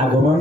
आगमन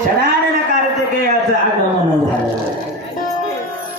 क्षणाने कार्तिकेयाचं आगमन झालं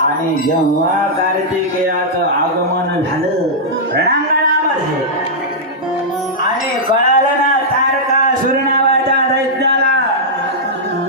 आणि जेव्हा कार्तिकेयाचं आगमन झालं रणांगणामध्ये आणि कळालं ना तारकासुर नावाच्या दैत्याला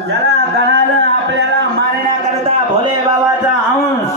ज्याला कळालं आपल्याला मारण्याकरता भोले बाबाचा अंश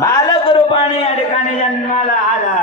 बालक रूपाने या ठिकाणी जन्माला आला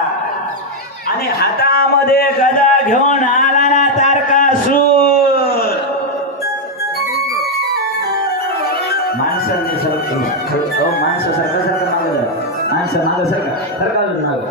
आणि हातामध्ये गदा घेऊन आला ना तारकासूर. माणसांनी माणसं सारखं मागं जा, माणसं मागं सरका मागं.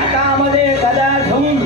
हातामध्ये गदा घेऊन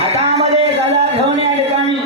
हातामध्ये गदा घेऊन या ठिकाणी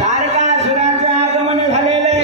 तारकासुराचे आगमन झालेले.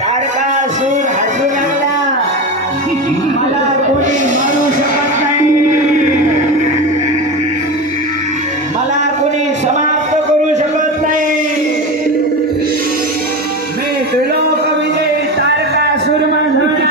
तारकासूर हसू लागला, मला कोणी मारू शकत नाही, मला कोणी समाप्त करू शकत नाही, मी त्रिलोक विजयी तारकासूर म्हणूया.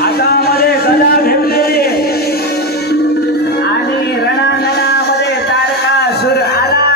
हातामध्ये गदा घेतलेली आणि रणांगणामध्ये तारकासूर आला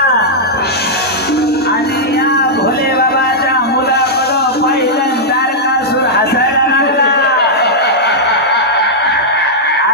आणि या भोले बाबाच्या मुलाकडं पाहिलं तारकासूर हसायला लागला.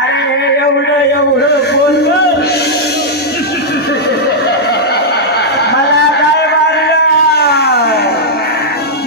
अरे एवढं बोललं मला काय मारलं,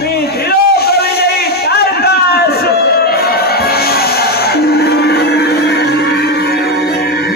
मी त्रिलोक विजयी तारकासूर,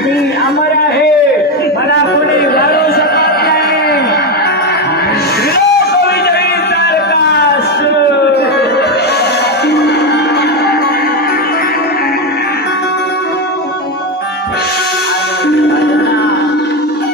मी अमर आहे, मला कोणी मारू शकत नाही, त्रिलोक विजयी तारकासूर.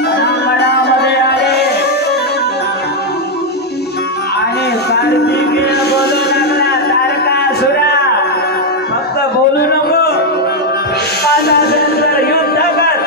रणांगणामध्ये आले आणि कार्तिकेय बोलू लागला, तारकासुरा फक्त बोलू नको, माझा तर युद्ध कर,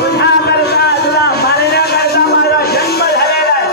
तुझ्या करता तुला मारण्याकरता माझा जन्म झालेला आहे,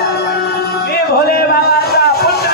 मी भोले बाबाचा पुत्र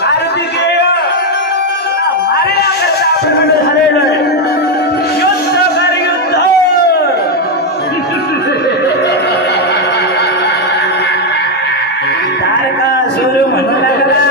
कार्तिकेय तुला मारण्याकरता प्रकट झालेलो आहे, युद्ध कर युद्ध. तारकासूर म्हणू लागला,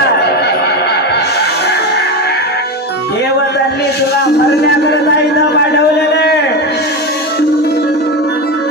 देवतांनी तुला मरण्याकरता इथं पाठवलेले,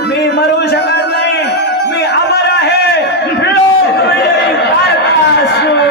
मी मरू शकत नाही, मी अमर आहे, त्रिलोक विजयी तारकासूर.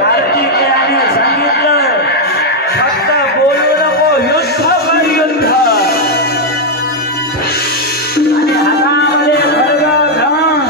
कार्तिकेयाने सांगितलं, फक्त बोलू नको, युद्ध कर युद्ध. आणि हातामध्ये खड्ग घेऊन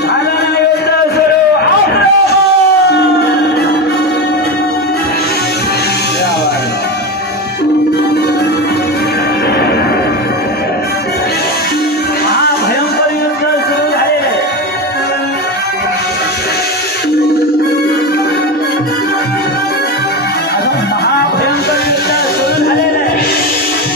झालं ना युद्ध सुरू.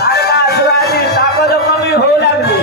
तारकासुराची ताकद कमी होऊ लागली.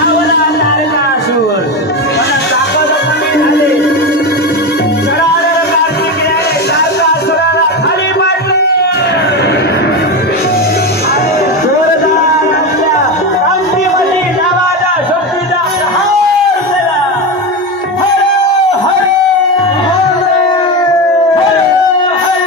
आवला तारकासुर पण ताकद कमी झाली. शरारर कार्तिकेयाने तारकासुराला खाली पाडले आणि जोरदार आपल्या कांतीमती नावाच्या शक्तीचा प्रहार केला. हर हर हर हर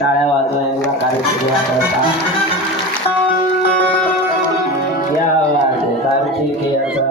टाळ्या वाजवायला कार्तिकेयाचा कार्तिकेयाचा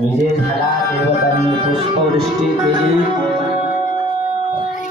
विजय झाला. देवतांनी पुष्पवृष्टी केली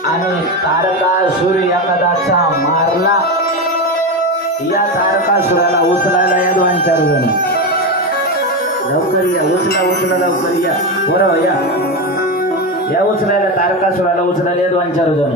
आणि तारकासुर एखादाचा मारला. या तारकासुराला उचलायला या 2-4 जण. लवकर या, उचला उचला लवकर या. बरोबर या उचलायला तारकासुराला उचलायला या 2-4 जण.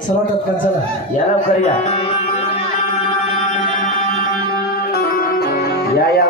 चला टपकन चला. या लवकर या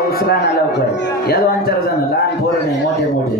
उचला ना लवकर. या 2-4 जण. लहान पोरं नाही, मोठे मोठे.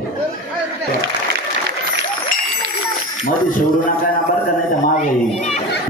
मध्ये सोडू नका ना बरं का, नाही तर मागे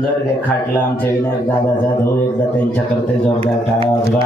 जर ते खाटला आमच्या विनायक दादा जाधव. एकदा त्यांच्याकरते जोरदार टाळा वाजवा.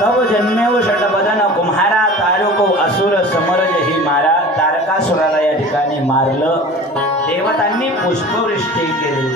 तव जन्मेव षटबदन कुम्हारा तारको असुर समरज ही मारा. तारकासुराला या ठिकाणी मारलं. देवतांनी पुष्पवृष्टी केली.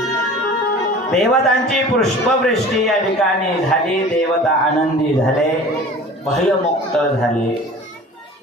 देवतांची पुष्पवृष्टी या ठिकाणी झाली. देवता आनंदी झाले, भयमुक्त झाले.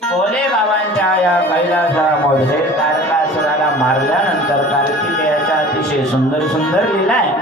भोले बाबांच्या या कैलासामध्ये तारकासुराला मारल्यानंतर कार्तिकेयाच्या अतिशय सुंदर सुंदर लीला आहे.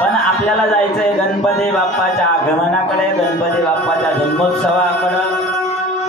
पण आपल्याला जायचंय गणपती बाप्पाच्या आगमनाकडे, गणपती बाप्पाच्या जन्मोत्सवाकडं.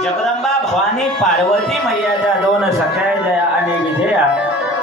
जगदंबा भवानी पार्वती मैयाच्या 2 सख्या जया आणि विजया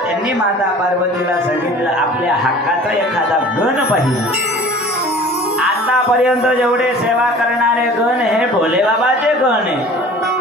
त्यांनी माता पार्वतीला सांगितलं आपल्या हक्काचा एखादा गण पाहिजे. आतापर्यंत जेवढे सेवा करणारे गण हे भोले बाबाचे गण आहे.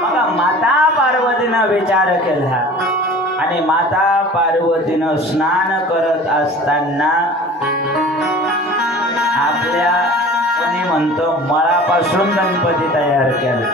मग माता पार्वतीनं विचार केला आणि माता पार्वतीनं स्नान करत असताना आपल्या कोणी म्हणतो मळापासून गणपती तयार केला.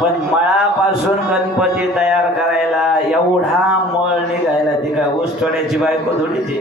पण मळापासून गणपती तयार करायला एवढा मळ निघायला ती काय ऊसतोड्याची बायको थोडीची.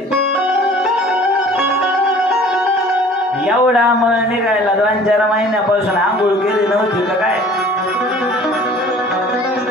एवढा मळ निघायला 2-4 महिन्यापासून आंघोळ केली नव्हती का काय.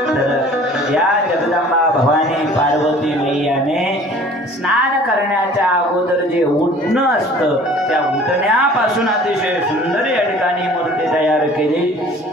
तर या जगदंबा भवानी पार्वती मैयाने स्नान करण्याच्या अगोदर जे उठणं असतं त्या उठण्यापासून अतिशय सुंदर या ठिकाणी मूर्ती तयार केली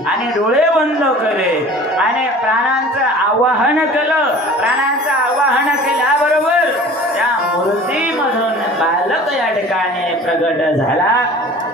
आणि डोळे बंद केले आणि प्राणांचं आवाहन केलं. प्राणांचं आवाहन केल्याबरोबर त्या मूर्तीमधून बालक या ठिकाणी प्रगट झाला.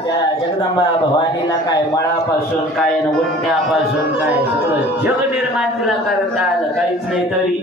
त्या जगदंबा भवानीला काय मळापासून काय उठण्यापासून काय सगळं जग निर्माण करता आलं काहीच नाही. तरी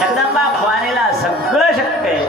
जगदंबा भवानीला सगळं शक्य आहे.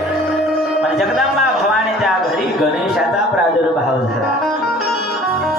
पण जगदंबा भवानीच्या घरी गणेशाचा प्रादुर्भाव झाला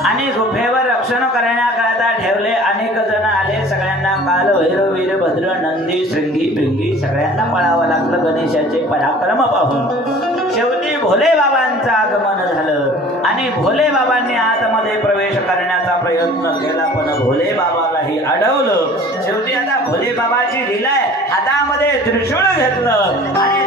आणि गुफेवर रक्षण करण्याकरता ठेवले. अनेक जण आले. सगळ्यांना काल भैरव वीरभद्र नंदी श्रृंगी भृंगी सगळ्यांना पळावं लागलं गणेशाचे पराक्रम पाहून. शेवटी भोले बाबांचं आगमन झालं आणि भोले बाबांनी आतमध्ये प्रवेश करण्याचा प्रयत्न केला पण भोले बाबालाही अडवलं. शेवटी आता भोले बाबाची लीला आहे. हातामध्ये त्रिशूळ घेतलं आणि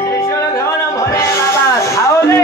त्रिशूळ घेऊन भोले बाबा धावले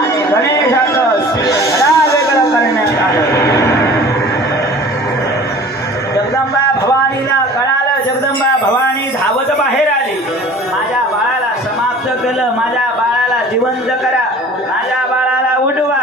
आणि गणेशाचं शिरधरा वेगळं करण्यात आलं. जगदंबा भवानीला कळालं. जगदंबा भवानी धावत बाहेर आली. माझ्या बाळाला समाप्त केलं. माझ्या बाळाला जिवंत करा. माझ्या बाळाला उठवा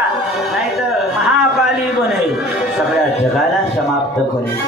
नाहीतर महाकाली बनेल. सगळ्या जगाला समाप्त करेल.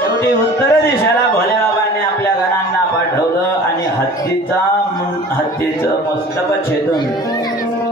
शेवटी उत्तर दिशेला भोले बाबांनी आपल्या गणांना पाठवलं आणि हत्तीचं मस्तक छेदून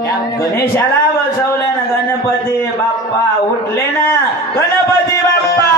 या गणेशाला बसवलं ना. गणपती बाप्पा उठले ना. गणपती बाप्पा.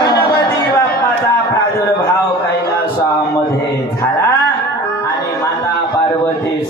गणपती बाप्पाचा प्रादुर्भाव कैलासामध्ये झाला आणि माता पार्वती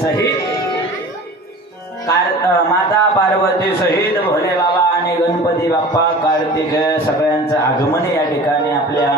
सहित भोले बाबा आणि गणपती बाप्पा कार्तिक सगळ्यांचं आगमन या ठिकाणी आपल्या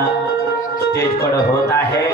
स्टेजकडे होत आहे.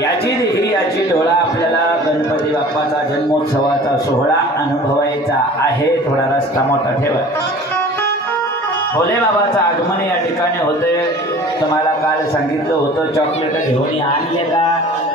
याची डोळा आपल्याला गणपती बाप्पाचा जन्मोत्सवाचा सोहळा अनुभवायचा आहे. थोडा रस्ता मोठा ठेवा. भोले बाबाचं आगमन या ठिकाणी होते. तुम्हाला काल सांगितलं होतं चॉकलेट घेऊन आणले का?